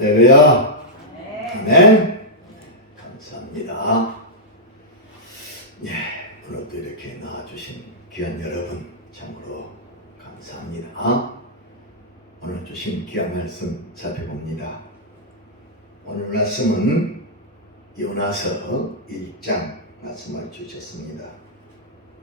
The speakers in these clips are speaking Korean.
할렐루야. 아멘. 감사합니다. 예, 오늘도 이렇게 나와주신 귀한 여러분 참으로 감사합니다. 오늘 주신 귀한 말씀 살펴봅니다. 오늘 말씀은 요나서 1장 말씀을 주셨습니다.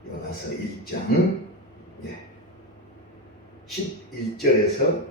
요나서 1장 11절에서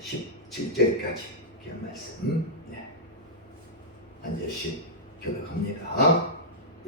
17절까지 귀한 말씀 반드시 교독합니다.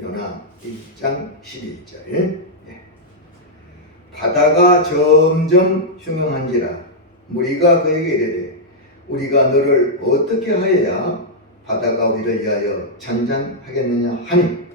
요나 1장 11절. 바다가 점점 흉흉한지라 무리가 그에게 이르되 우리가 너를 어떻게 하여야 바다가 우리를 위하여 잔잔하겠느냐 하니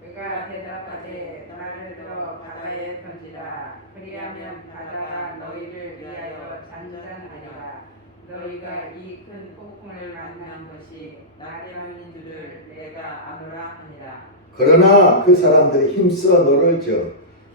그가 대답하되 나를 들어 바다에 던지라. 그리하면 바다가 너희를 위하여 잔잔하리라. 너희가 이 큰 폭풍을 만난 것이 나 때문인 줄을 내가 아노라 하니라. 그러나 그 사람들이 힘써 너를 저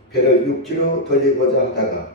배를 육지로 돌리고자 하다가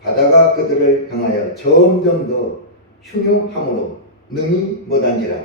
바다가 그들을 향하여 점점 더 흉흉함으로 능히 못한지라.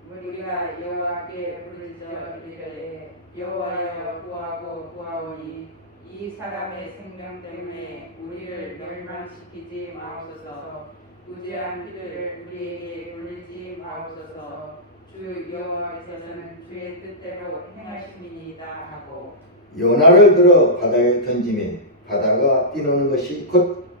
우리가 여호와께 부르짖어 이르되 여호와여 구하고 구하오니 이 사람의 생명 때문에 우리를 멸망시키지 마옵소서. 무죄한 피를 우리에게 돌리지 마옵소서. 주 여호와께서는 주의 뜻대로 행하심이니이다 하고 요나를 들어 바다에 던지매 바다가 뛰노는 것이 곧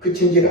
그친지라.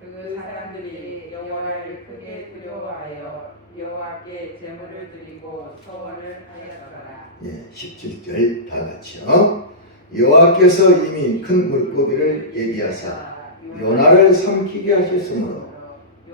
그 사람들이 여호와를 크게 두려워하여 여호와께 제물을 드리고 서원을 하였더라. 17절 다 같이요. 여호와께서 이미 큰 물고기를 예비하사 요나를 삼키게 하셨으므로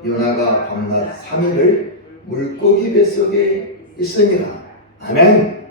요나가 밤낮 3일을 물고기 뱃속에 있으니라. 아멘.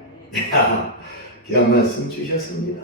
귀한 말씀 주셨습니다.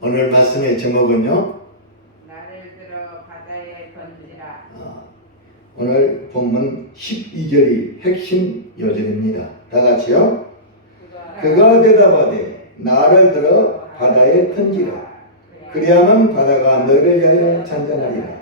오늘 말씀의 제목은요, 나를 들어 바다에 던지라. 오늘 본문 12절이 핵심 요절입니다. 다 같이요. 그가 대답하되 나를 들어 바다에 던지라. 그리하면 바다가 너를 위하여 잔잔하리라.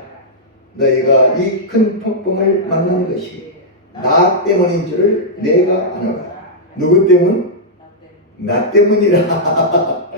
너희가 이 큰 폭풍을 만난 것이 나 때문인 줄을 내가 아노라. 누구 때문? 나 때문이라.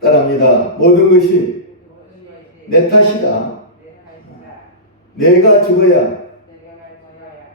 따라합니다. 모든 것이 내 탓이다. 내가 죽어야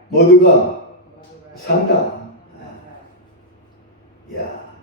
모두가 산다.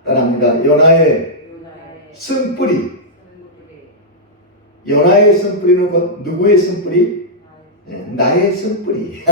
따라합니다. 요나의 쓴뿌리. 요나의 쓴뿌리는 곧 누구의 쓴뿌리? 나의 쓴뿌리.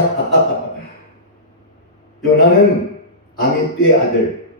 요나는 아미떼의 아들,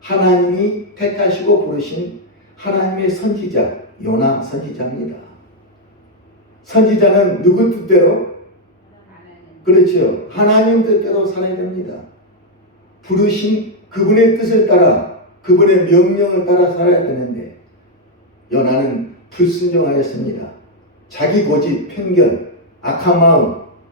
하나님이 택하시고 부르신 하나님의 선지자, 요나 선지자입니다. 선지자는 누구 뜻대로? 그렇죠. 하나님 뜻대로 살아야 됩니다. 부르신 그분의 뜻을 따라, 그분의 명령을 따라 살아야 되는데 요나는 불순종하였습니다. 자기 고집, 편견, 악한 마음,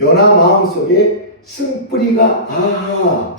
요나 마음속에 쓴뿌리가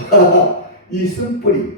이 쓴뿌리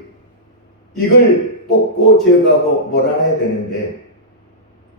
이걸 뽑고 제거하고 몰아내야 되는데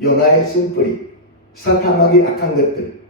요나의 쓴뿌리, 사탐하기 악한 것들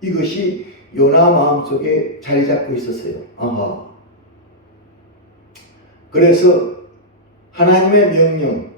이것이 요나 마음속에 자리 잡고 있었어요. 그래서 하나님의 명령,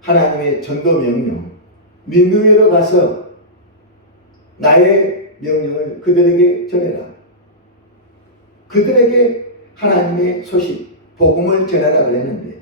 하나님의 전도 명령, 니느웨로 가서 나의 명령을 그들에게 전해라. 그들에게 하나님의 소식, 복음을 전하라 그랬는데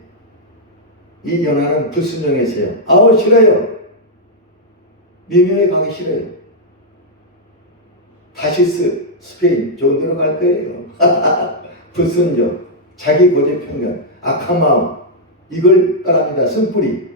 이 요나는 불순종했어요. 싫어요. 니느웨 가기 싫어요. 다시스, 스페인 좋은 데로 갈 거예요. 불순종, 자기 고집 편견, 악한 마음 이걸 따릅니다. 쓴뿌리.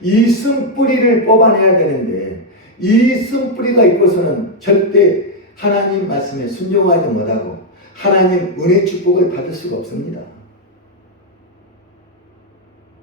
이 쓴뿌리를 뽑아내야 되는데 이 쓴뿌리가 있고서는 절대 하나님 말씀에 순종하지 못하고 하나님 은혜 축복을 받을 수가 없습니다.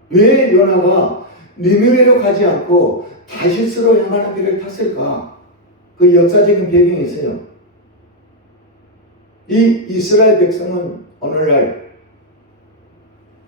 왜 요나가 니느웨로 가지 않고 다시스로 향하는 길을 탔을까? 그 역사적인 배경이 있어요. 이 이스라엘 백성은 오늘날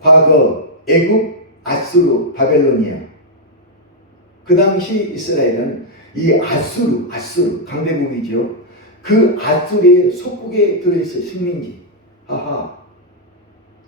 과거 애굽, 아수르, 바벨로니아 그 당시 이스라엘은 이 아수르 강대국이죠. 그 아수르의 속국에 들어있어 식민지. 하하.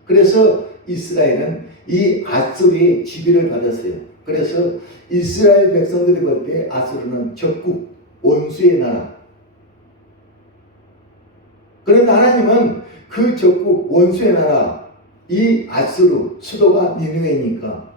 그래서 이스라엘은 이 아수르의 지배를 받았어요. 그래서 이스라엘 백성들이 볼 때 아수르는 적국, 원수의 나라. 그런데 하나님은 그 적국, 원수의 나라, 이 아수르, 수도가 니느웨니까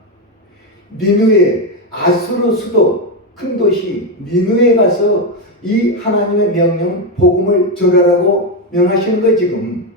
니느웨, 아수르 수도, 큰 도시 니느웨에 가서 이 하나님의 명령, 복음을 전하라고 명하시는 거예요, 지금.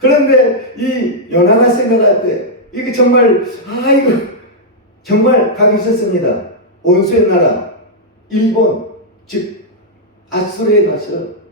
그런데 이 요나가 생각할 때, 이거 정말, 이거 정말 가기 싫습니다. 원수의 나라, 일본, 즉, 아수르에 가서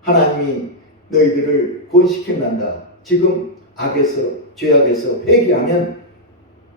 하나님이 너희들을 구원시킨단다. 지금 악에서, 죄악에서 회개하면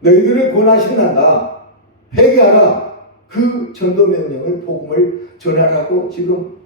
너희들을 구원하신단다. 회개하라. 그 전도 명령을, 복음을 전하라고 지금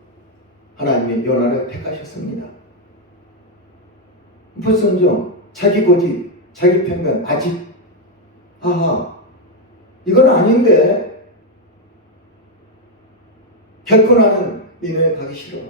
하나님의 요나를 택하셨습니다. 불순종, 자기 고집, 자기 편견, 아직 이건 아닌데 결코 나는 니네에 가기 싫어.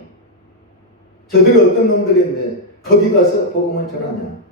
저들이 어떤 놈들인데 거기 가서 복음을 전하냐.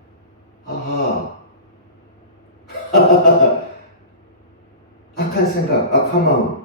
악한 생각, 악한 마음,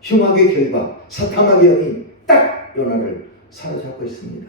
흉악의 결박, 사탐하게 영이 딱 요나를 사로잡고 있습니다.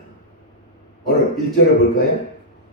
오늘 1절을 볼까요?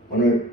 오늘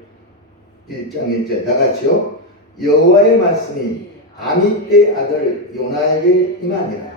1장 1절 다 같이요. 여호와의 말씀이 아미떼 아들 요나에게 임하니라.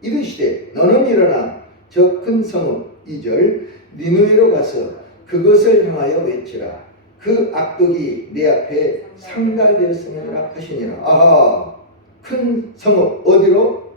이르시되 너는 일어나 저 큰 성읍 2절 니느웨로 가서 그것을 향하여 외치라. 그 악독이 내 앞에 상달되었음이라 하시니라. 큰 성읍 어디로?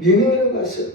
니느웨로 가서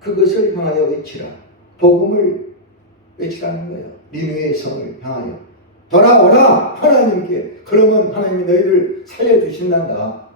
그것을 향하여 외치라. 복음을 외치라는 거예요. 니느웨의 성을 향하여 돌아오라 하나님께. 그러면 하나님이 너희를 살려주신단다.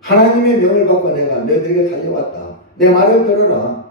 하나님의 명을 받고 내가 너희들에게 달려왔다. 내 말을 들어라.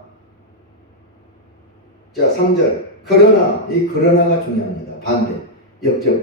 자 3절 그러나, 이 그러나가 중요합니다. 반대, 역적.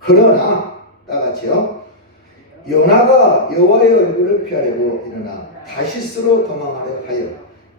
그러나 다같이요. 요나가 여호와의 얼굴을 피하려고 일어나 다시스로 도망하려 하여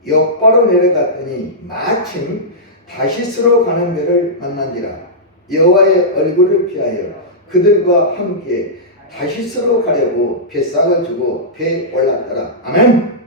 엿바로 내려갔더니 마침 다시스로 가는 배를 만난지라. 여호와의 얼굴을 피하여 그들과 함께 다시스로 가려고 뱃삭을 주고 배에 올랐더라. 아멘.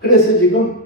그래서 지금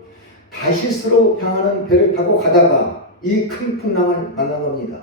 다시스로 향하는 배를 타고 가다가 이 큰 풍랑을 만난 겁니다.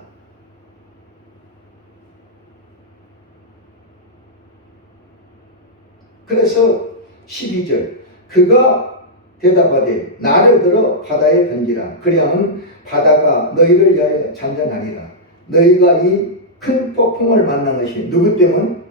그래서 12절 그가 대답하되 나를 들어 바다에 던지라. 그리하면 바다가 너희를 위하여 잔잔하리라. 너희가 이 큰 폭풍을 만난 것이 누구 때문?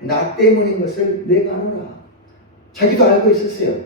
나 때문인 것을 내가 아노라. 자기도 알고 있었어요.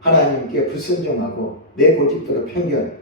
하나님께 불순종하고 내 고집대로 편견,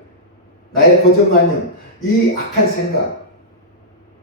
나의 고정관념, 이 악한 생각,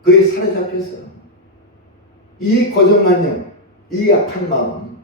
그에 사로잡혀서 이 고정관념, 이 악한 마음,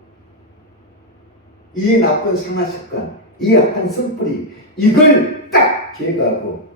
이 나쁜 생활습관, 이 악한 쓴뿌리, 이걸 딱 제거하고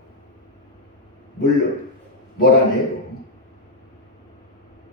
몰아내고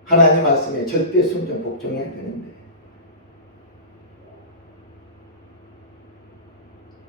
하나님 말씀에 절대 순종 복종해야 되는데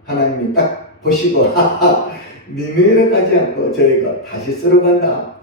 하나님이 딱 보시고 니느웨로 가지 않고 저희가 다시스로 간다.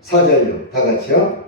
사절요 다 같이요.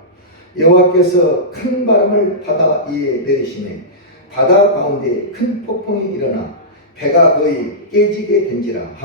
여호와께서 큰 바람을 바다 위에 내리시매 바다 가운데 큰 폭풍이 일어나 배가 거의 깨지게 된지라.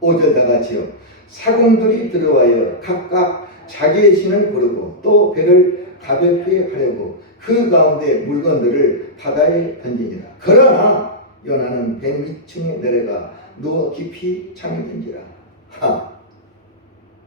5절 다 같이요. 사공들이 들어와여 각각 자기의 신을 부르고 또 배를 가볍게 하려고 그 가운데 물건들을 바다에 던지니라. 그러나 요나는 배 밑층에 내려가 누워 깊이 잠이 든지라.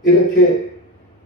이렇게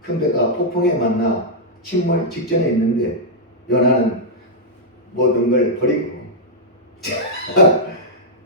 큰 배가 폭풍에 만나 침몰 직전에 있는데 요나는 모든 걸 버리고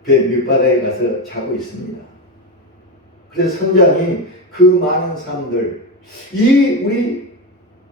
배 밑바닥에 가서 자고 있습니다. 그래서 선장이 그 많은 사람들, 이 우리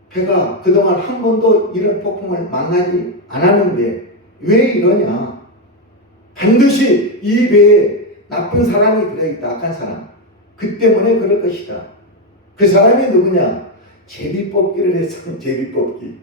배가 그동안 한 번도 이런 폭풍을 만나지 않았는데 왜 이러냐? 반드시 이 배에 나쁜 사람이 들어있다. 악한 사람. 그 때문에 그럴 것이다. 그 사람이 누구냐? 제비뽑기를 했으면 제비뽑기.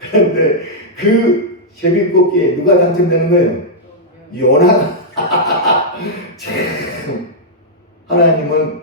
그런데 그 제비뽑기에 누가 당첨되는 거예요? 요나가. 참 하나님은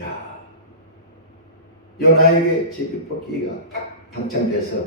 야 요나에게 제비뽑기가 딱 당첨돼서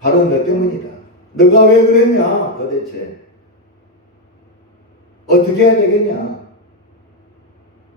바로 너 때문이다. 너가 왜 그랬냐 도대체. 어떻게 해야 되겠냐.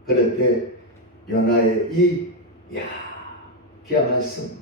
그럴 때 요나의 귀한 말씀.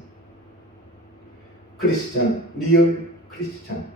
크리스찬, 리얼 크리스찬.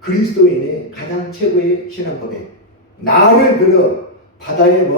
그리스도인의 가장 최고의 신앙 고백. 나를 들어 바다에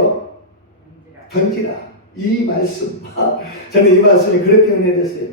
던지라. 이 말씀. 저는 이 말씀이 그렇게 은혜됐어요.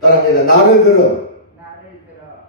따라합니다. 나를 들어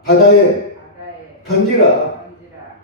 바다에 던지라.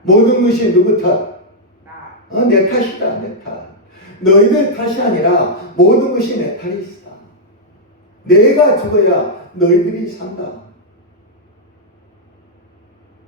모든 것이 누구 탓? 내 탓이다. 내 탓. 너희들 탓이 아니라 모든 것이 내 탓이 있다. 내가 죽어야 너희들이 산다.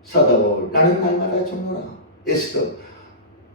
사다바울 나는 날마다 죽노라. 에스더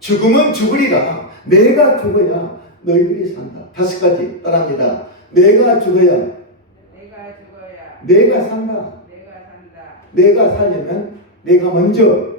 죽음은 죽으리라. 내가 죽어야 너희들이 산다. 5가지 따라합니다. 내가 죽어야 내가 산다. 내가 살려면 내가 먼저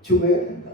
죽어야 된다.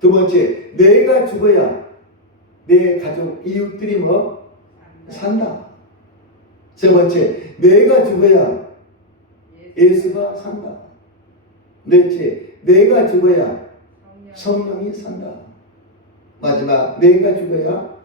두 번째, 내가 죽어야 내 가족 이웃들이 산다. 세 번째, 내가 죽어야 예수가 산다. 넷째, 내가 죽어야 성령이 산다. 마지막, 내가 죽어야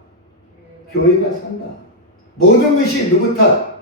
교회가 산다. 모든 것이 누구 탓?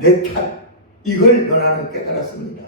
내 탓. 이걸 요나는 깨달았습니다.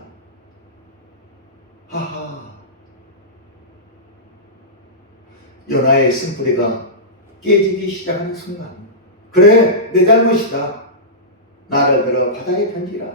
하하. 요나의 쓴뿌리가 깨지기 시작하는 순간, 그래 내 잘못이다. 나를 들어 바다에 던지라.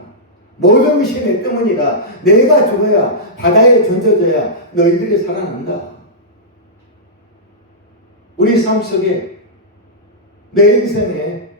모든 것이 내 때문이다. 내가 죽어야 바다에 던져져야 너희들이 살아난다. 우리 삶 속에 내 인생에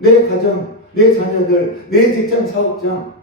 내 가정, 내 자녀들, 내 직장 사업장,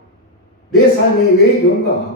내 삶이 왜 이런가?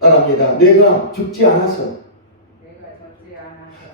따라합니다. 내가 죽지 않아서.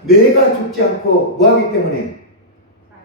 내가 죽지 않고 뭐하기 때문에?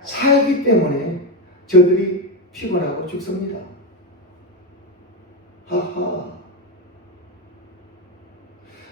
살기 때문에 저들이 피곤하고 죽습니다.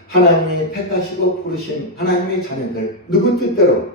하나님이 택하시고 부르신 하나님의 자녀들, 누구 뜻대로?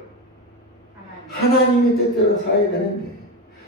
하나님의 뜻대로 살아야 되는데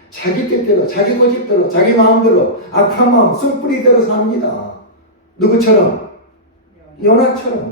자기 뜻대로, 자기 고집대로, 자기 마음대로, 악한 마음, 쓴뿌리대로 삽니다. 누구처럼? 요나처럼.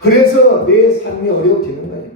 그래서 내 삶이 어려워지는 거예요.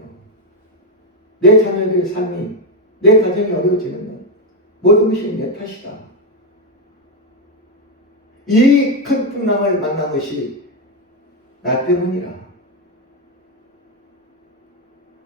내 자녀들의 삶이, 내 가정이 어려워지는 거예요. 모든 것이 내 탓이다. 이 큰 풍랑을 만난 것이 나 때문이라.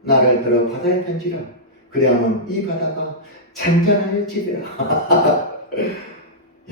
나를 들어 바다에 던지라. 그래야만 이 바다가 잔잔하여지리라.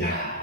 야.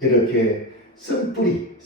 이렇게 쓴뿌리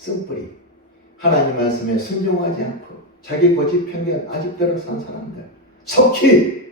하나님 말씀에 순종하지 않고 자기 고집 편견 아직대로 산 사람들, 속히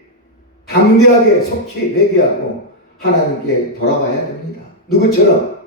담대하게 속히 회개하고 하나님께 돌아가야 됩니다. 누구처럼?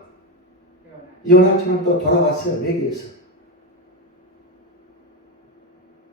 요나처럼 또 돌아왔어요. 회개해서.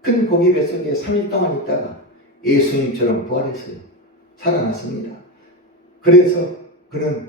큰 고기 뱃속에 3일 동안 있다가 예수님처럼 부활했어요. 살아났습니다. 그래서 그는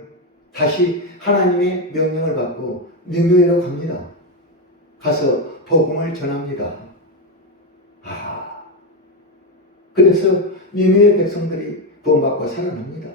다시 하나님의 명령을 받고 니느웨로 갑니다. 가서 복음을 전합니다. 그래서 니느웨 백성들이 구원받고 살아납니다.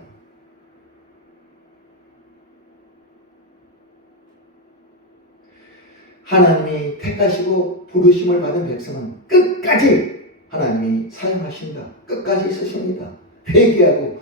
하나님이 택하시고 부르심을 받은 백성은 끝까지 하나님이 사용하신다. 끝까지 쓰십니다. 회개,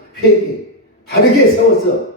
바르게 세워서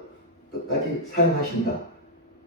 끝까지 사용하신다.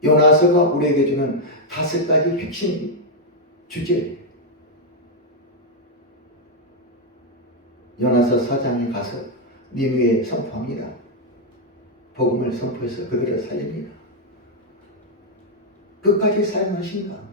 요나서가 우리에게 주는 5가지 핵심 주제. 요나서 4장에 가서 니느웨에 선포합니다. 복음을 선포해서 그들을 살립니다. 끝까지 사용하신다.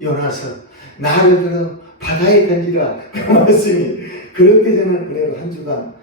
요나서 나를 들어 바다에 던지라. 그 말씀이 그렇게 저는 은혜로 한 주간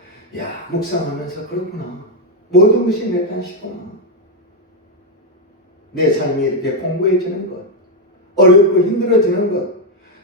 묵상하면서 그렇구나. 모든 것이 내 탓이구나. 내 삶이 이렇게 공고해지는 것, 어렵고 힘들어지는 것,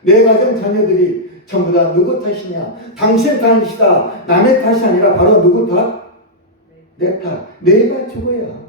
내 가정 자녀들이 전부 다 누구 탓이냐? 당신 탓이다. 남의 탓이 아니라 바로 누구 탓? 내 탓. 내가 죽어야.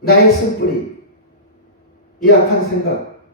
나의 쓴뿌리, 이 악한 생각,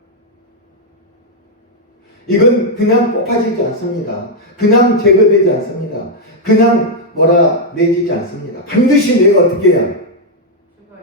이건 그냥 뽑아지지 않습니다. 그냥 제거되지 않습니다. 그냥 몰아내지지 않습니다. 반드시 내가 어떻게 해야?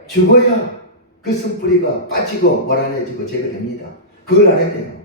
죽어야 그 쓴뿌리가 빠지고 몰아내지고 제거됩니다. 그걸 알아야 돼요.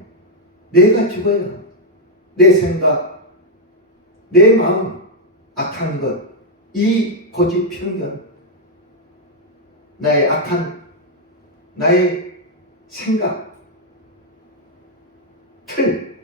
내가 죽어야 내 생각, 내 마음, 악한 것, 이 고집 편견, 나의 악한, 나의 생각, 틀.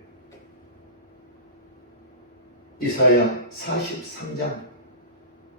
이사야 43장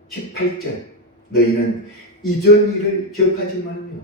18절 너희는 이전 일을 기억하지 말며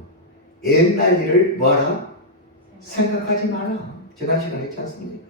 옛날 일을 뭐하라? 생각하지 마라. 지난 시간에 했지 않습니까?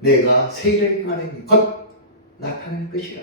내가 새 일을 행하리니 곧 나타날 것이라.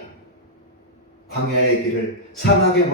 광야의 길을 사막에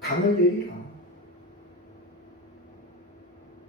강을 내리라.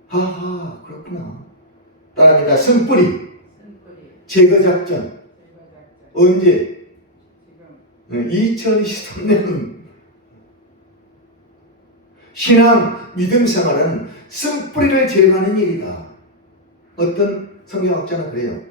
하하, 그렇구나. 따라합니다. 쓴뿌리 제거 작전. 언제? 2023년. 신앙 믿음 생활은 쓴뿌리를 제거하는 일이다. 어떤 성경학자는 그래요.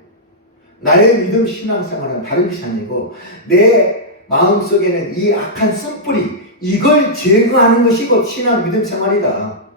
나의 믿음 신앙 생활은 다른 것이 아니고 내 마음속에는 이 악한 쓴뿌리, 이걸 제거하는 것이 곧 신앙 믿음 생활이다.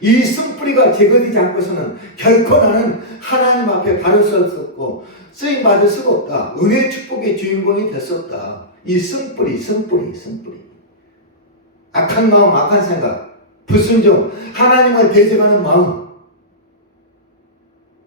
이 쓴뿌리가 제거되지 않고서는 결코 나는 하나님 앞에 바로 설 수 없고 쓰임 받을 수가 없다. 은혜의 축복의 주인공이 될 수 없다. 이 쓴뿌리. 악한 마음, 악한 생각, 불순종, 하나님을 대적하는 마음.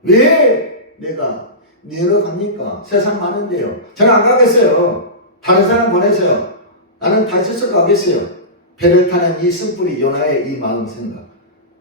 왜 내가 내려갑니까? 세상 많은데요. 저는 안 가겠어요. 다른 사람 보내세요. 나는 다시서 가겠어요. 배를 타는 이 쓴뿌리 요나의 이 마음 생각.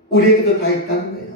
우리에게도 다 있다는 거예요.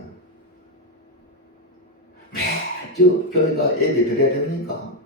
매주 교회가 예배 드려야 됩니까?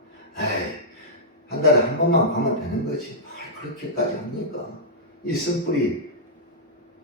한 달에 한 번만 가면 되는 거지. 뭘 그렇게까지 합니까? 이 쓴뿌리,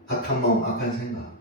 악한 마음, 악한 생각.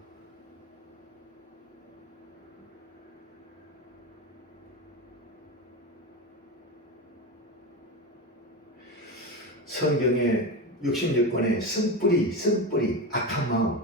성경에 66권의 쓴뿌리, 악한 마음,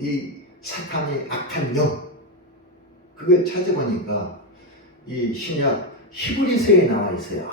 이 사탄의 악한 영, 그걸 찾아보니까 이 신약 히브리서에 나와 있어요.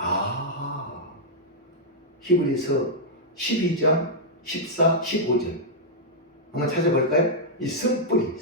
히브리서 12장 14, 15절 한번 찾아볼까요? 이 쓴뿌리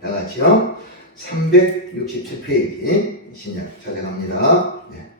다 같이요. 367페이지 신약 찾아갑니다. 네.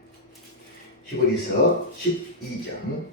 히브리서 12장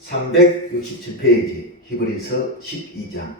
367페이지 히브리서 12장.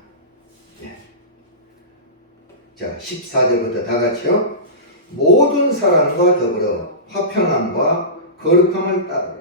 네. 자, 14절부터 다 같이요. 모든 사람과 더불어 화평함과 거룩함을 따르라.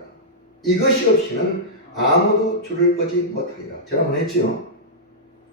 이것이 없이는 아무도 주를 보지 못하리라. 제가 한번 했죠.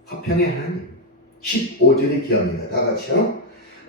화평의 하나님. 15절이 기합니다. 다 같이요.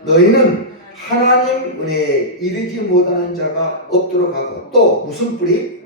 너희는 하나님 은혜에 이르지 못하는 자가 없도록 하고, 또 무슨 뿌리?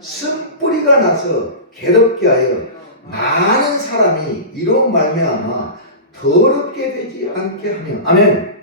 쓴뿌리가 나서 괴롭게 하여 많은 사람이 이로 말미암아 더럽게 되지 않게 하며. 아멘.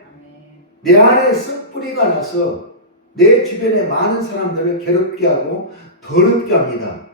내 안에 쓴뿌리가 나서 내 주변에 많은 사람들을 괴롭게 하고 더럽게 합니다.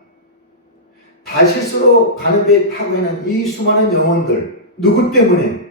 다시스로 가는 배에 타고 있는 이 수많은 영혼들, 누구 때문에?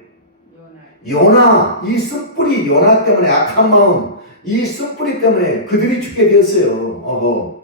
요나. 이 쓴뿌리 요나 때문에, 악한 마음, 이 쓴뿌리 때문에 그들이 죽게 되었어요.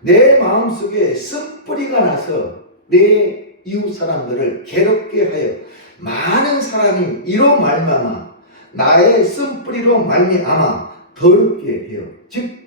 내 마음속에 쓴뿌리가 나서 내 이웃 사람들을 괴롭게 하여 많은 사람이 이로 말미암아, 나의 쓴뿌리로 말미암아 더럽게 되어, 즉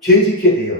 죄짓게 되어,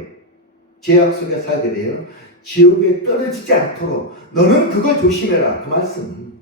죄악 속에 살게 되어 지옥에 떨어지지 않도록 너는 그걸 조심해라. 그 말씀.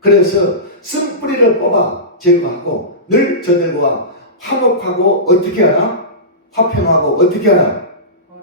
그래서 쓴뿌리를 뽑아 제거하고 늘 저들과 화목하고 어떻게 하라? 화평하고 어떻게 하라?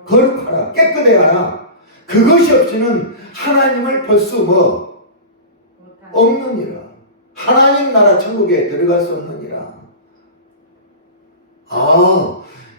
거룩하라. 깨끗해야 하라. 그것이 없이는 하나님을 볼 수 없느니라. 하나님 나라 천국에 들어갈 수 없느니라.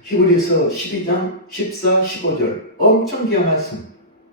히브리서 12장 14, 15절 엄청 귀한 말씀.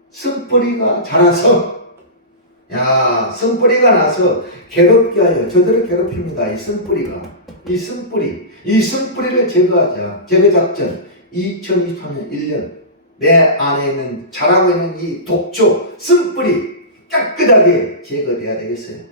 쓴뿌리가 자라서 쓴뿌리가 나서 괴롭게 하여 저들을 괴롭힙니다. 이 쓴뿌리를 제거하자. 제거작전 2023년 1년 내 안에 있는 자라고 있는 이 독초 쓴뿌리 깨끗하게 제거돼야 되겠어요.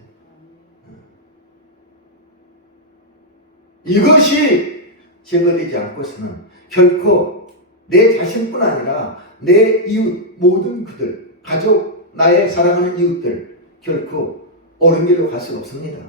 이것이 제거되지 않고서는 결코 내 자신뿐 아니라 내 이웃 모든 그들, 가족, 나의 사랑하는 이웃들 결코 옳은 길로 갈 수 없습니다.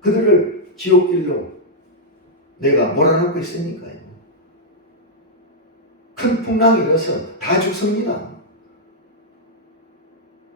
그들을 지옥길로 내가 몰아넣고 있으니까요. 큰 풍랑이 일어서 다 죽습니다.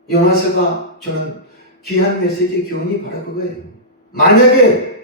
요나서가 주는 귀한 메시지 교훈이 바로 그거예요. 만약에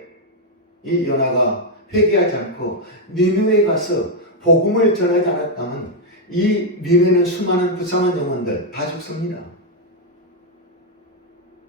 이 요나가 회개하지 않고 니느웨에 가서 복음을 전하지 않았다면 이 니느웨는 수많은 불쌍한 영혼들 다 죽습니다.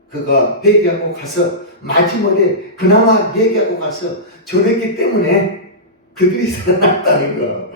그가 회개하고 가서 마지막에 그나마 얘기하고 가서 전했기 때문에 그들이 살아났다는 거.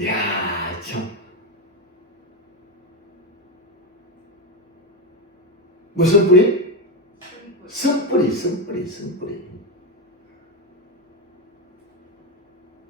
이야, 참. 무슨 뿌리? 쓴뿌리.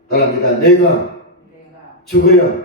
따라합니다. 내가 죽어야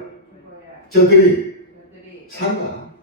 저들이 산다.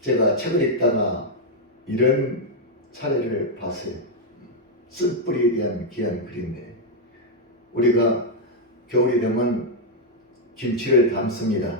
제가 책을 읽다가 이런 사례를 봤어요. 쓴뿌리에 대한 귀한 글인데, 우리가 겨울이 되면 김치를 담습니다.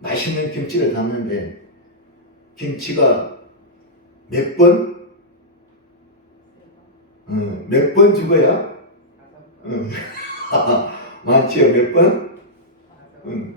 맛있는 김치를 담는데 김치가 몇 번 죽어야? 많지요? 몇 번?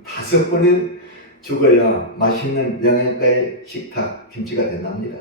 5번은 죽어야 맛있는 영양가의 식탁 김치가 된답니다.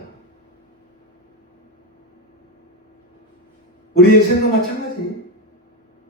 우리 인생도 마찬가지.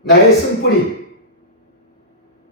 나의 쓴뿌리,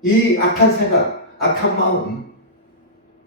이 악한 생각, 악한 마음,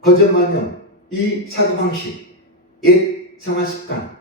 거짓말념, 이 사고방식, 옛 생활습관,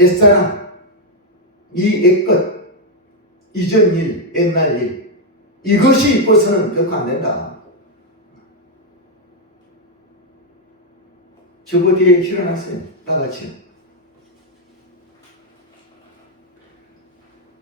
옛사람, 이 옛것, 이전 일, 옛날 일, 이것이 이뻐서는 결코 안 된다. 저거 뒤에 일어났어요. 다 같이.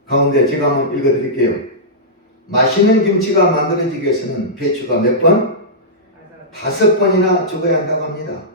가운데 제가 한번 읽어드릴게요. 맛있는 김치가 만들어지기 위해서는 배추가 몇 번? 5번이나 죽어야 한다고 합니다.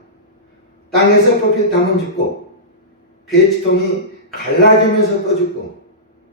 땅에서 뽑힐 때 한 번 죽고, 배추통이 갈라지면서 또 죽고,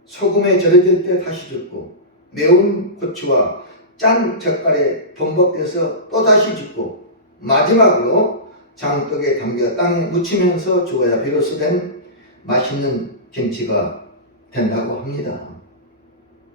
소금에 절여질 때 다시 죽고, 매운 고추와 짠 젓갈에 범벅돼서 또 다시 죽고, 마지막으로 장독에 담겨 땅에 묻히면서 죽어야 비로소 된 맛있는 김치가 된다고 합니다.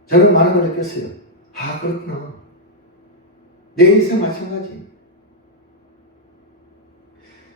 저는 많은 걸 느꼈어요. 그렇구나. 내 인생 마찬가지.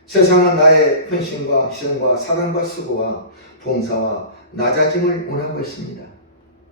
세상은 나의 헌신과 희생과 사랑과 수고와 봉사와 낮아짐을 원하고 있습니다.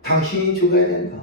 당신이 죽어야 된다.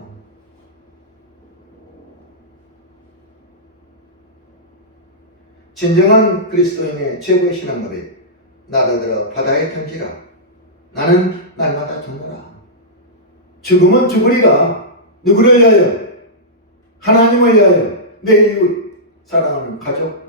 진정한 그리스도인의 최고의 신앙고백. 나더러 바다에 던지라. 나는 날마다 죽노라. 죽으면 죽으리라. 누구를 위하여? 하나님을 위하여. 내 이웃, 사랑하는 가족,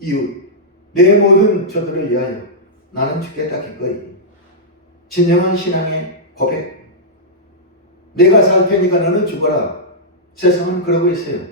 이웃, 내 모든 저들을 위하여 나는 죽겠다 기꺼이. 진정한 신앙의 고백. 내가 살 테니까 너는 죽어라. 세상은 그러고 있어요.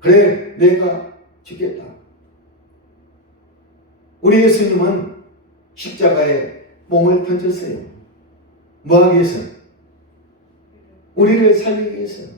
그래, 내가 죽겠다. 우리 예수님은 십자가에 몸을 던졌어요. 뭐하기 위해서? 우리를 살리기 위해서.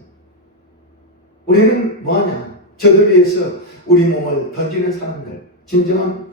우리는 뭐하냐? 저들 위해서 우리 몸을 던지는 사람들, 진정한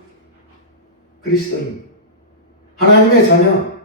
그리스도인, 하나님의 자녀.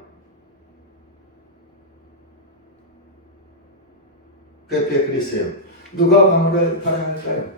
그 옆에 그랬어요. 누가 방울을 달아야 할까요?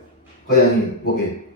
고양이 목에.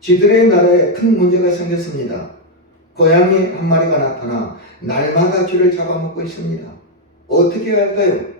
쥐들의 나라에 큰 문제가 생겼습니다. 고양이 한 마리가 나타나 날마다 쥐를 잡아먹고 있습니다. 어떻게 해야 할까요?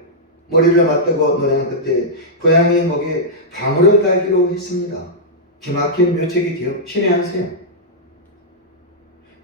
머리를 맞대고 노래한 그때 고양이 목에 방울을 달기로 했습니다. 기막힌 묘책이지요. 신의 한수요.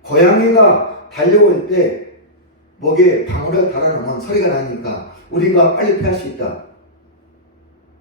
고양이가 달려올 때 목에 방울을 달아놓으면 소리가 나니까 우리가 빨리 피할 수 있다.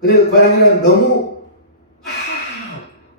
근데 고양이는 너무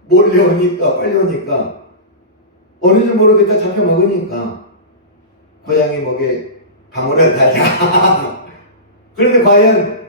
몰려오니까 빨리 오니까 어느 줄 모르겠다 잡혀 먹으니까 고양이 목에 방울을 달자. 그런데 과연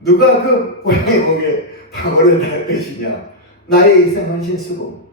누가 그 고양이 목에 방울을 달 것이냐? 나의 이생은 신수고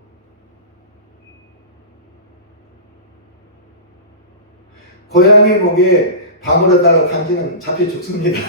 고양이 목에 방울을 달고 간지는 잡혀 죽습니다.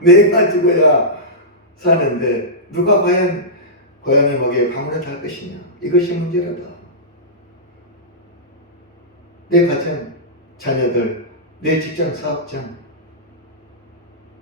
내가 죽어야 사는데 누가 과연 고양이 목에 방울을 달 것이냐? 이것이 문제로다. 내 가정, 자녀들, 내 직장, 사업장,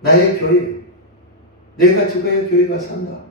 나의 교회, 내가 죽어야 교회가 산다.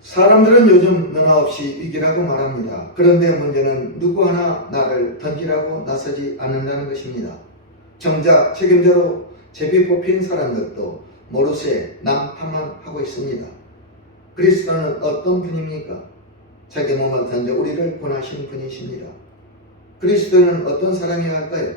사람들은 요즘 너나 없이 위기라고 말합니다. 그런데 문제는 누구 하나 나를 던지라고 나서지 않는다는 것입니다. 정작 책임자로 제비 뽑힌 사람들도 모르쇠 남 탓만 하고 있습니다. 그리스도는 어떤 분입니까? 자기 몸을 던져 우리를 구원하신 분이십니다. 그리스도는 어떤 사람이어야 할까요?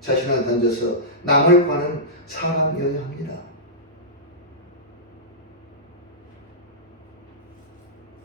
자신을 던져서 남을 구하는 사람이어야 합니다.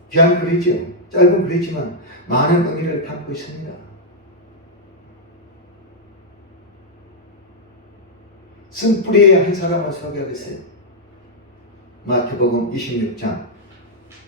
귀한 글이죠. 짧은 글이지만 많은 의미를 담고 있습니다. 쓴뿌리의 한 사람을 소개하겠어요. 마태복음 26장.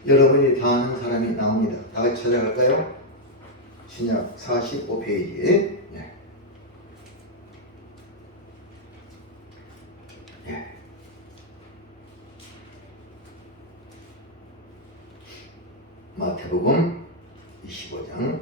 여러분이 다 아는 사람이 나옵니다. 다 같이 찾아갈까요? 신약 45페이지에. 마태복음 25장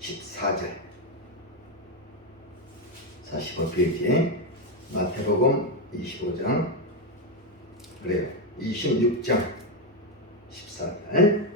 14절 45페이지에 마태복음 25장 그래요 26장 14절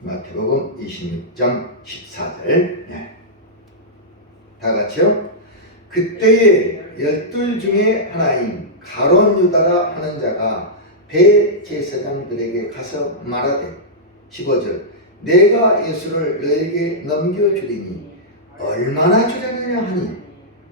마태복음 26장 14절 다 같이요. 그때에 12 중에 하나인 가룟 유다라 하는 자가 대제사장들에게 가서 말하되 15절 내가 예수를 너에게 넘겨주리니 얼마나 주려느냐 하니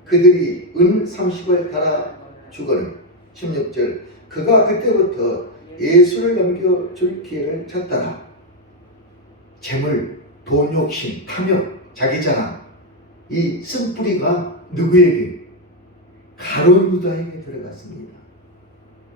그들이 은 30을 달아 주거늘 16절 그가 그때부터 예수를 넘겨줄 기회를 찾더라. 재물, 돈 욕심, 탐욕, 자기자랑 이 쓴뿌리가 누구에게? 가룟 유다에게 들어갔습니다.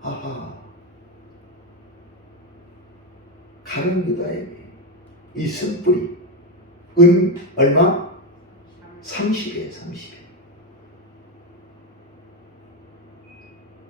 아하, 가룟 유다에게 이 쓴뿌리 은 얼마? 30에 30에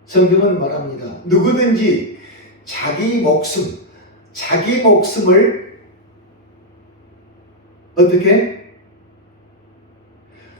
성경은 말합니다. 누구든지 자기 목숨을 어떻게?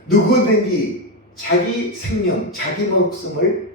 누구든지 자기 생명, 자기 목숨을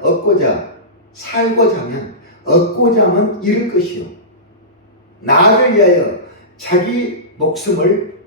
얻고자 살고자 하면 얻고자 하면 잃을 것이요 나를 위하여 자기 목숨을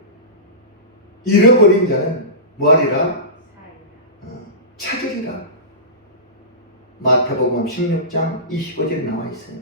잃어버린 자는 뭐하리라? 찾으리라. 마태복음 16장 25절에 나와 있어요.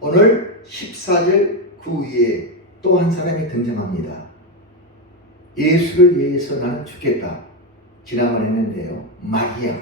오늘 14절 그 위에 또 한 사람이 등장합니다. 예수를 위해서 나는 죽겠다. 지나만 했는데요. 마리아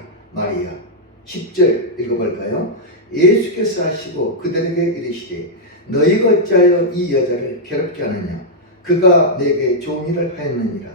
10절 읽어볼까요? 예수께서 하시고 그들에게 이르시되 너희가 어찌하여 이 여자를 괴롭게 하느냐? 그가 내게 좋은 일을 하였느니라.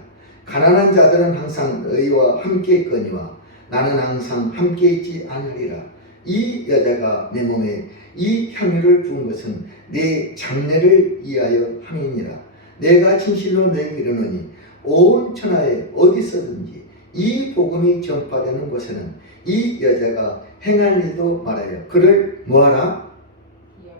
가난한 자들은 항상 너희와 함께 있거니와 나는 항상 함께 있지 아니하리라. 이 여자가 내 몸에 이 향유를 부은 것은 내 장례를 위하여 함이니라. 내가 진실로 너희에게 이르노니 온 천하에 어디서든지 이 복음이 전파되는 곳에는 이 여자가 행할 일도 말하여 그를 뭐하라?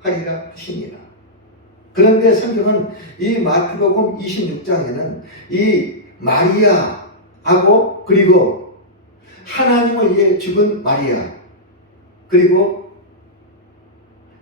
하리라 하시니라. 그런데 성경은 이 마태복음 26장에는 이 마리아하고 그리고 하나님을 위해 죽은 마리아 그리고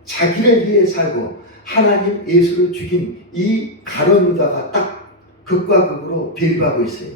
자기를 위해 살고 하나님 예수를 죽인 이 가룟 유다가 딱 극과 극으로 비교하고 있어요.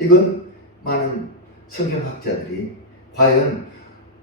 이건 많은 성경학자들이 과연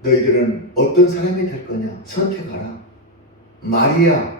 너희들은 어떤 사람이 될 거냐 선택하라. 마리아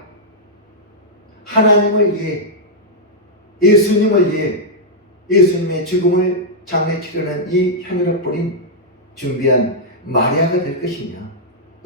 하나님을 위해 예수님을 위해 예수님의 죽음을 장례치르는 이 향유를 뿌린 준비한 마리아가 될 것이냐,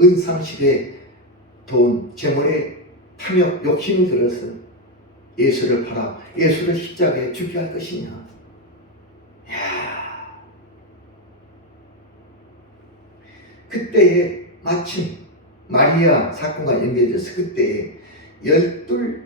은상식에 돈 재물에 탐욕 욕심이 들어서 예수를 팔아 예수를 십자가에 죽게 할 것이냐. 야, 그때에 마침 마리아 사건과 연결돼서 그때에 12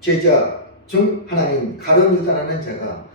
제자 중 하나인 가룟 유다라는 자가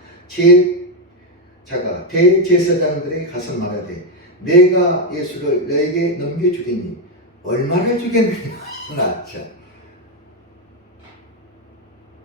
대제사장들에게 가서 말하되 내가 예수를 너에게 넘겨주리니 얼마를 주겠느냐. 참.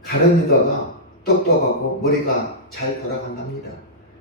가룟 유다가 똑똑하고 머리가 잘 돌아간답니다.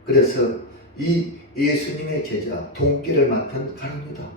그래서 이 예수님의 제자 동기를 맡은 가룟 유다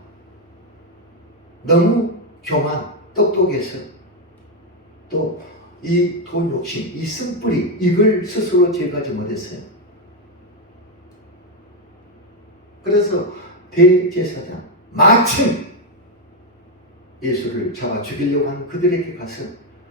너무 교만 똑똑해서 또 이 돈 욕심, 이 쓴뿌리 이걸 스스로 제거하지 못했어요. 그래서 대제사장 마침 예수를 잡아 죽이려고 한 그들에게 가서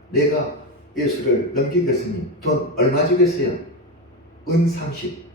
내가 예수를 넘기겠으니 돈 얼마 주겠어요? 은 30.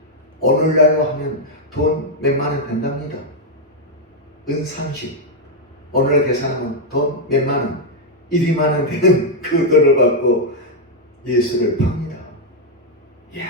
오늘날로 하면 돈 몇만 원 된답니다. 은 30. 오늘 계산하면 돈 몇만 원, 1, 2만 원 되는 그 돈을 받고 예수를 팝니다. 이야.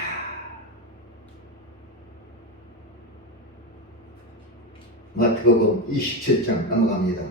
마태복음 27장 넘어갑니다.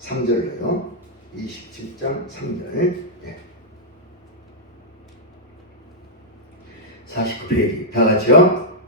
3절로요. 27장 3절. 49페이지 다 같이요.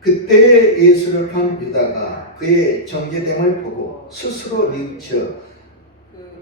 그때 예수를 판 유다가 그의 정죄됨을 보고 스스로 뉘우쳐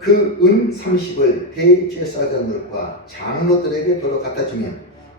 그 은 30을 대제사장들과 장로들에게 도로 갖다 주며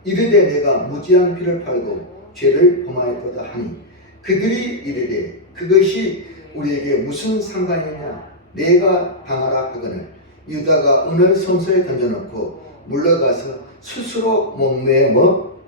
이르되 내가 무지한 피를 팔고 죄를 범하였도다 하니 그들이 이르되 그것이 우리에게 무슨 상관이냐 내가 당하라 하거늘 유다가 은을 성소에 던져놓고 물러가서 스스로 목매어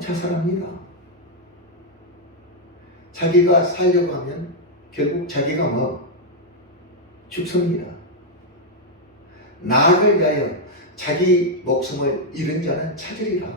자살합니다. 자기가 살려고 하면 결국 자기가 죽습니다. 나를 위하여 자기 목숨을 잃은 자는 찾으리라.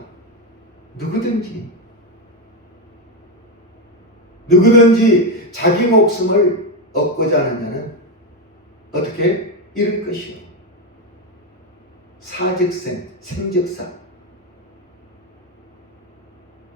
누구든지 자기 목숨을 얻고자 하는 자는 어떻게 잃을 것이요. 사즉생, 생즉사.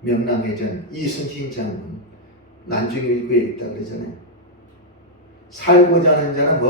명랑해전 이순신 장군 난중일구에 있다 그러잖아요. 살고자 하는 자는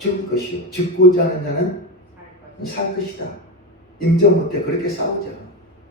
죽을 것이요. 죽고자 하는 자는 살 것이다. 임종무 때 그렇게 싸우자.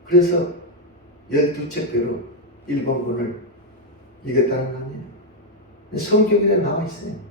그래서 12척배로 일본군을 이겼다는 거 아니에요. 성경에 나와 있어요.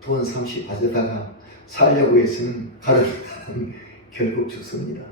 돈 30 가져다가 살려고 했으면 가르치다는 결국 죽습니다.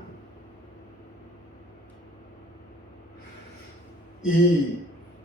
이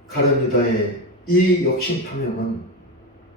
가룟 유다의 이 욕심 탐욕은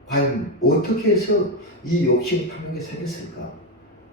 과연 어떻게 해서 이 욕심 탐욕이 생겼을까?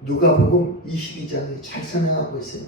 누가복음 22장에 잘 설명하고 있어요.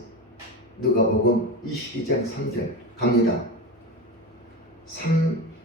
누가복음 22장 3절 갑니다.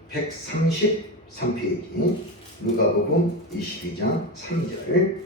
133페이지 누가복음 22장 3절.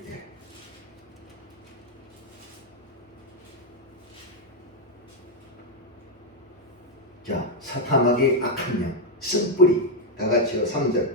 자, 사탐하게 악한 영, 쓴뿌리 다 같이요. 3절.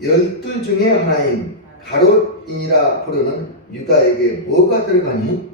12 중에 하나인 가롯인이라 부르는 유다에게 뭐가 들어가니?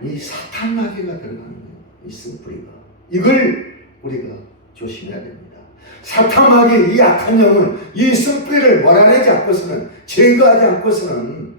이 사탄마귀가 들어가는 거예요. 이 쓴뿌리가. 이걸 우리가 조심해야 됩니다. 사탄마귀 이 악한 영은 이 쓴뿌리를 몰아내지 않고서는 제거하지 않고서는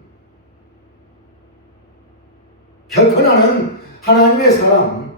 결코 나는 하나님의 사람,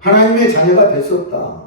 하나님의 자녀가 될 수 없다.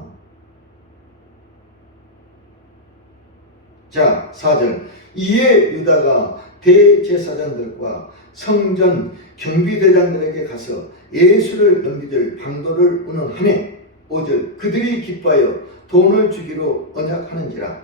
자, 4절. 이에 유다가 대제사장들과 성전 경비대장들에게 가서 예수를 넘기들 방도를 운운하매 5절. 그들이 기뻐하여 돈을 주기로 언약하는지라.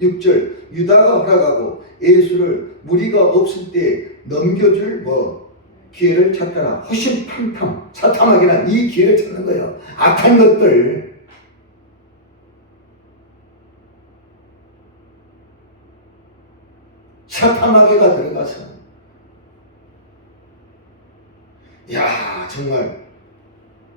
6절. 유다가 허락하고 예수를 무리가 없을 때 넘겨줄 기회를 찾더라. 호심탐탐, 사탐하기란 이 기회를 찾는 거예요. 악한 것들, 사탐하게가 들어가서, 야, 정말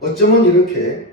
어쩌면 이렇게.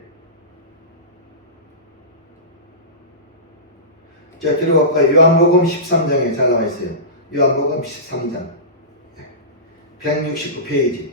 자, 들어볼까요? 요한복음 13장에 잘 나와 있어요. 요한복음 13장 169페이지.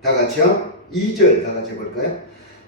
다 같이요? 2절 다 같이 해볼까요?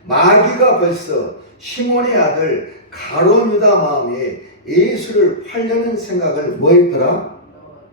마귀가 벌써 시몬의 아들 가룟 유다 마음에 예수를 팔려는 생각을 뭐 했더라?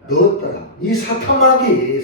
넣었더라. 이 사탄마귀.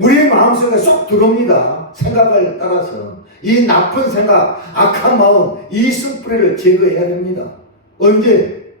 우리의 마음속에 쏙 들어옵니다. 생각을 따라서. 이 나쁜 생각, 악한 마음, 이 쓴뿌리를 제거해야 됩니다. 언제?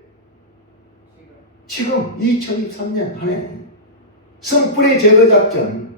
지금 2023년 한 해. 쓴뿌리 제거 작전.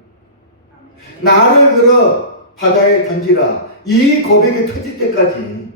나를 들어 바다에 던지라. 이 고백이 터질 때까지.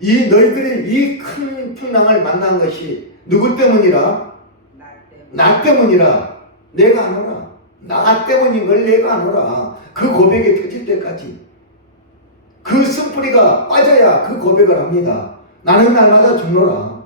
이 너희들이 이 큰 풍랑을 만난 것이 누구 때문이라? 나 때문이라. 내가 안 오라. 나 때문인 걸 내가 안 오라. 그 고백이 터질 때까지. 그 쓴뿌리가 빠져야 그 고백을 합니다. 나는 날마다 죽노라.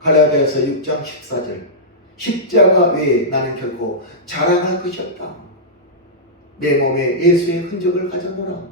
갈라디아서 6장 14절. 십자가 외에 나는 결코 자랑할 것이 없다. 내 몸에 예수의 흔적을 가져노라.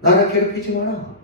나를 괴롭히지 마라.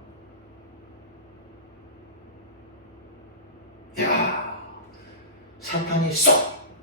야, 사탄이 쏙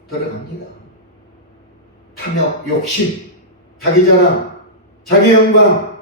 들어갑니다. 탐욕, 욕심, 자기 자랑, 자기 영광,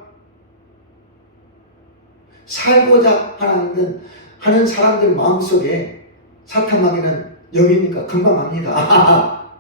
살고자 하는 사람들 마음속에 사탄마귀는 영이니까 금방 합니다.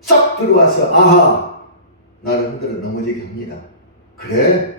쏙 들어와서 나를 흔들어 넘어지게 합니다. 그래?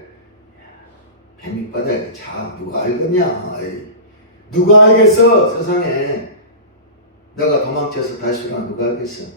뱀밑바닥에 누가 알겠냐? 누가 알겠어? 세상에 너가 도망쳐서 다시 오면 누가 알겠어?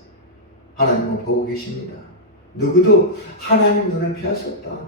하나님은 보고 계십니다. 누구도 하나님 눈을 피할 수 없다.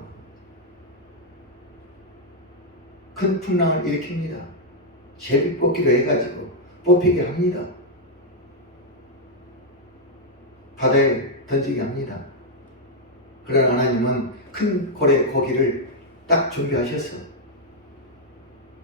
큰 풍랑을 일으킵니다. 제비뽑기로 해가지고 뽑히게 합니다. 바다에 던지게 합니다. 그러나 하나님은 큰 고기를 딱 준비하셔서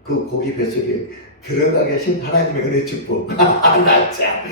그 고기 뱃속에 들어가게 하신 하나님의 은혜 축복. 나 참.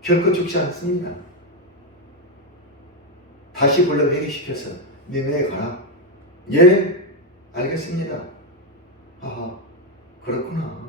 결코 죽지 않습니다. 다시 불러 회개시켜서 니네에 가라. 예, 알겠습니다. 그렇구나.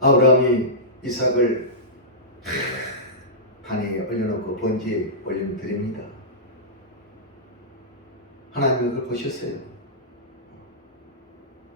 아브라함이 이삭을 판에 올려놓고 번지에 올려드립니다. 하나님은 그걸 보셨어요.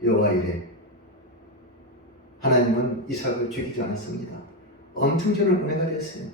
여호와 이래 하나님은 이삭을 죽이지 않았습니다. 엄청난 은혜가 됐어요.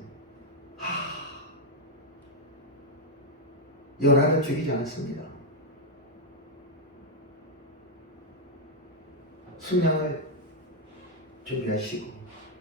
요나를 죽이지 않았습니다. 순양을 준비하시고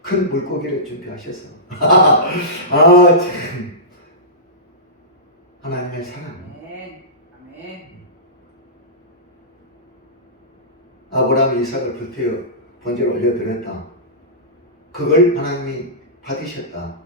큰 물고기를 준비하셔서 참 하나님의 사랑. 아브라함이 이삭을 불태워 번제로 올려드렸다. 그걸 하나님이 받으셨다.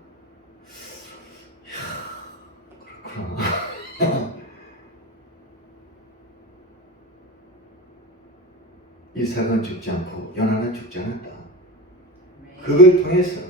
그렇구나. 이삭은 죽지 않고 요나는 죽지 않았다. 그걸 통해서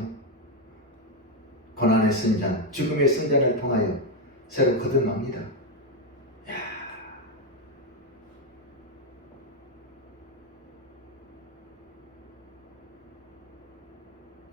고난의 승잔, 죽음의 승잔을 통하여 새로 거듭납니다. 야.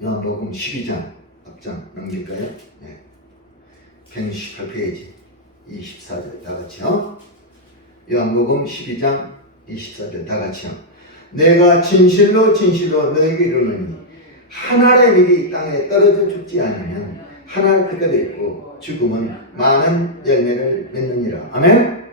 요한복음 12장 앞장 넘길까요? 네. 168페이지 24절 다 같이요. 요한복음 12장 24절 다 같이요. 내가 진실로 진실로 너에게 이르노니 한 알의 밀이 땅에 떨어져 죽지 않으면 한 알 그대로 있고 죽으면 많은 열매를 맺느니라. 아멘.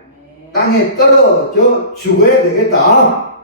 땅에 떨어져 죽어야 되겠다.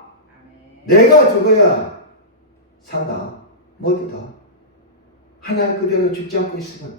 내가 죽어야 산다. 모두다. 한 알 그대로 죽지 않고 있으면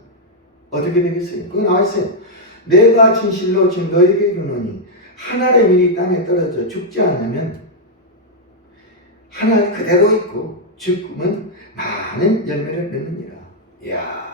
어떻게 되겠어요? 그거 나와 있어요. 내가 진실로 지금 너에게 이르노니 한 알의 밀이 땅에 떨어져 죽지 않으면 한 알 그대로 있고 죽으면 많은 열매를 맺느니라. 이야.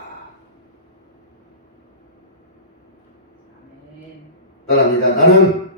따라합니다. 나는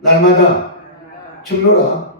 날마다 죽노라.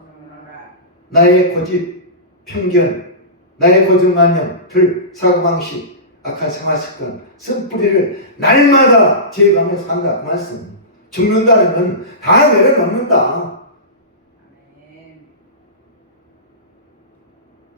나의 고집, 편견, 나의 고정관념, 사고방식, 악한 생활습관, 쓴뿌리를 날마다 제거하며 산다. 그 말씀. 죽는다는 건 다 내려놓는다.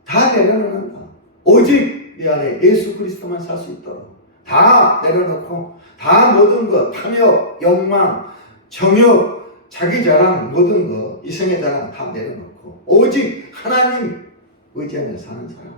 다 내려놓는다. 오직 내 안에 예수 그리스도만 살 수 있도록 다 내려놓고 다 모든 것, 탐욕, 욕망, 정욕, 자기 자랑, 모든 것, 이성의 자랑 다 내려놓고 오직 하나님 의지하며 사는 사람.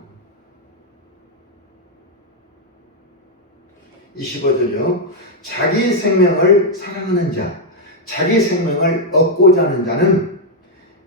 25절요. 자기 생명을 사랑하는 자, 자기 생명을 얻고자 하는 자는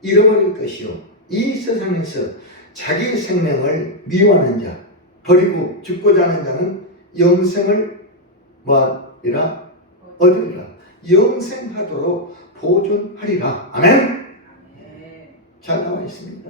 잃어버릴 것이요. 이 세상에서 자기 생명을 미워하는 자, 버리고 죽고자 하는 자는 영생을 뭐하리라? 얻으리라. 영생하도록 보존하리라. 아멘? 잘 나와 있습니다.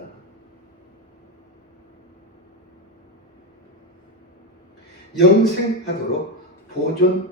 영생하도록 보존하리라.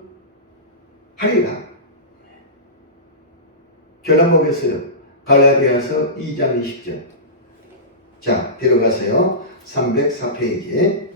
결론 보겠어요. 갈라디아서 2장 20절. 자, 들어가세요. 304페이지에.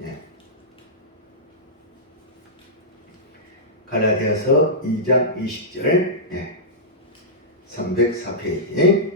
갈라디아서 2장 20절. 304페이지.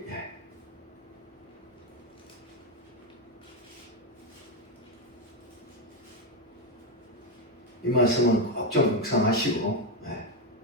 이 말씀은 꼭 좀 묵상하시고,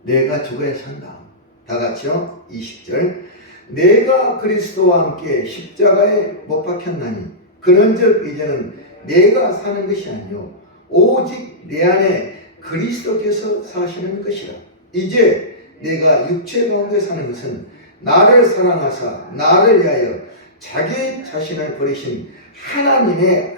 내가 죽어야 산다. 다 같이요. 20절. 내가 그리스도와 함께 십자가에 못 박혔나니 그런즉 이제는 내가 사는 것이 아니요 오직 내 안에 그리스도께서 사시는 것이라. 이제 내가 육체 가운데 사는 것은 나를 사랑하사 나를 위하여 자기 자신을 버리신 하나님의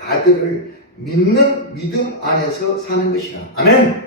아들을 믿는 믿음 안에서 사는 것이라. 아멘.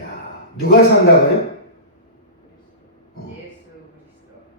야, 누가 산다고요?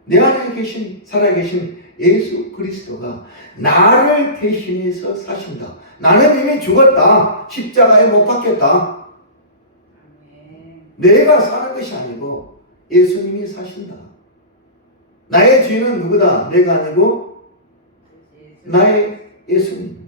내 안에 계신 살아계신 예수 그리스도가 나를 대신해서 사신다. 나는 이미 죽었다. 십자가에 못 박혔다. 내가 사는 것이 아니고 예수님이 사신다. 나의 주인은 누구다? 내가 아니고 나의 예수님.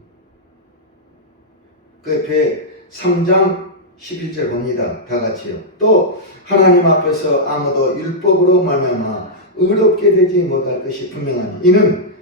그 옆에 3장 11절 봅니다. 다 같이요. 또 하나님 앞에서 아무도 율법으로 말미암아 의롭게 되지 못할 것이 분명하니 이는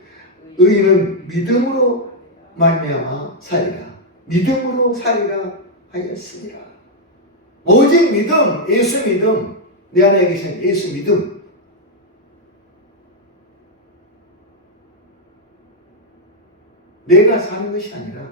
의인은 믿음으로 말미암아 살리라. 믿음으로 살리라 하였습니다. 오직 믿음, 예수 믿음, 내 안에 계신 예수 믿음. 내가 사는 것이 아니라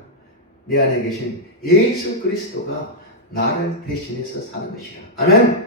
내 안에 계신 예수 그리스도가 나를 대신해서 사는 것이라. 아멘.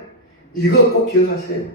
이거 꼭 기억하세요.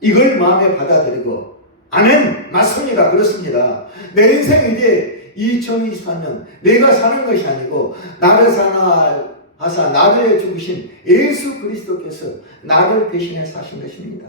이걸 마음에 받아들이고 아멘. 맞습니다. 그렇습니다. 내 인생 이제 2024년 내가 사는 것이 아니고 나를 사랑하사 나를 죽으신 예수 그리스도께서 나를 대신해 사신 것입니다.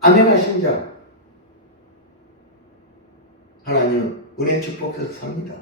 아멘 하신 자 하나님 은혜 축복해서 삽니다.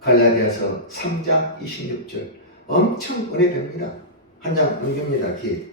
갈라디아서 3장 26절 엄청 은혜됩니다. 한 장 넘깁니다. 뒤에.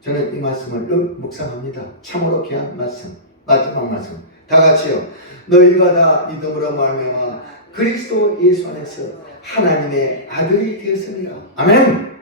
저는 이 말씀을 묵상합니다. 참으로 귀한 말씀. 마지막 말씀. 다 같이요. 너희가 다 믿음으로 말미암아 그리스도 예수 안에서 하나님의 아들이 되었으리라. 아멘.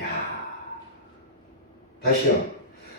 야. 다시요.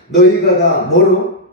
너희가 다 뭐로?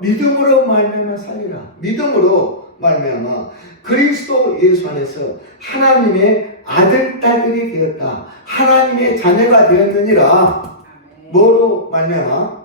믿음으로 말미암아 살리라. 믿음으로 말미암아 그리스도 예수 안에서 하나님의 아들 딸들이 되었다. 하나님의 자녀가 되었느니라. 아멘. 뭐로 말미암아?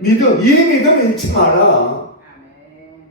믿음. 이 믿음 잃지 마라. 아멘.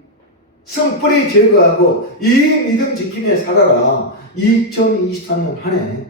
성뿌리 제거하고 이 믿음 지키며 살아라. 2023년 한 해. 아멘.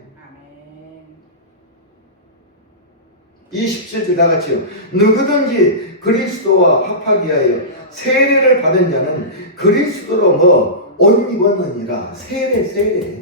27절 다 같이요. 누구든지 그리스도와 합하기 위하여 세례를 받은 자는 그리스도로 옷 입었느니라. 세례.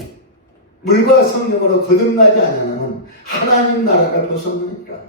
물과 성령으로 거듭나지 아니하는 하나님 나라를 벗었느니라.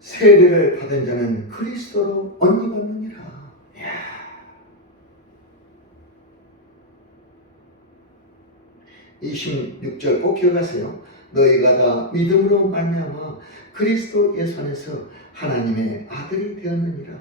세례를 받은 자는 그리스도로 옷 입었느니라. 이야. 26절 꼭 기억하세요. 너희가 다 믿음으로 말미암아 그리스도 예수 안에서 하나님의 아들이 되었느니라.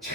자,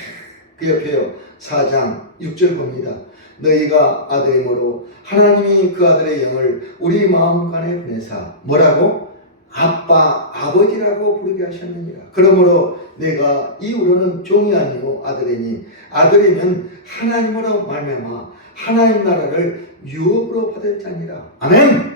그 옆에요. 4장 6절 봅니다. 너희가 아들이므로 하나님이 그 아들의 영을 우리 마음간에 보내사 뭐라고? 아빠, 아버지라고 부르게 하셨느니라. 그러므로 내가 이후로는 종이 아니요 아들이니 아들이면 하나님으로 말미암아 하나님 나라를 유업으로 받을 자니라. 아멘.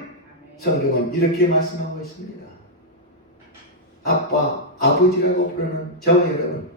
성경은 이렇게 말씀하고 있습니다. 아빠, 아버지라고 부르는 저와 여러분,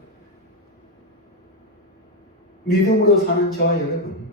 믿음으로 사는 저와 여러분,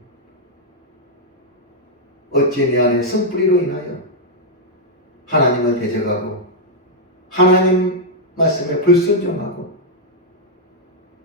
어찌 내 안에 성뿌리로 인하여 하나님을 대적하고 하나님 말씀에 불순종하고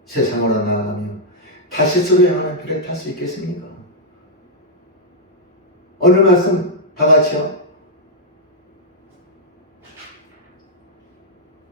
세상으로 나아가며 다시스로 향하는 비를 탈 수 있겠습니까? 오늘 말씀 다 같이요.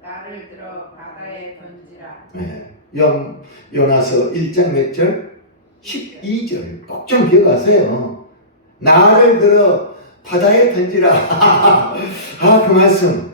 나를 들어 바다에 던지라. 네. 요나서 1장 몇 절? 12절 꼭 좀 기억하세요. 나를 들어 바다에 던지라. 아, 그 말씀.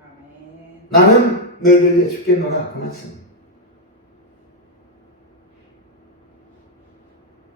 아멘. 나는 너희를 위해 죽겠노라. 그 말씀.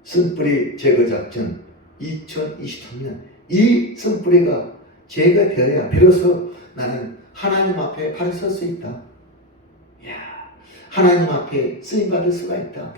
쓴뿌리 제거 작전 2023년 이 쓴뿌리가 제거되어야 비로소 나는 하나님 앞에 바로 설 수 있다. 이야, 하나님 앞에 쓰임받을 수가 있다.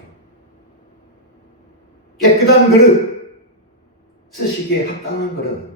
깨끗한 그릇, 쓰시기에 합당한 그릇.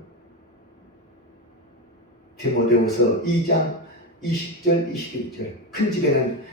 디모데후서 2장 20절 21절 큰 집에는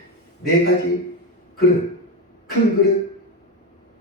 4가지 그릇, 큰 그릇,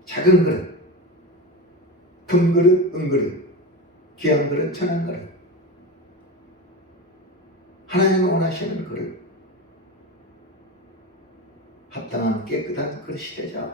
작은 그릇, 금그릇, 은그릇, 귀한 그릇, 천한 그릇. 하나님이 원하시는 그릇, 합당한 깨끗한 그릇이 되자.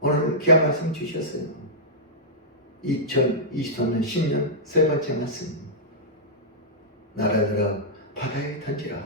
오늘 귀한 말씀 주셨어요. 2023년 10년 세 번째 말씀. 나를 들어 바다에 던지라.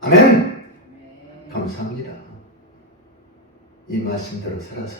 아멘. 아멘. 감사합니다. 이 말씀대로 살아서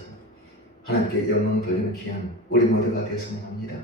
하나님께 영광 돌리는 귀한 우리 모두가 되었으면 합니다.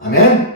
아멘.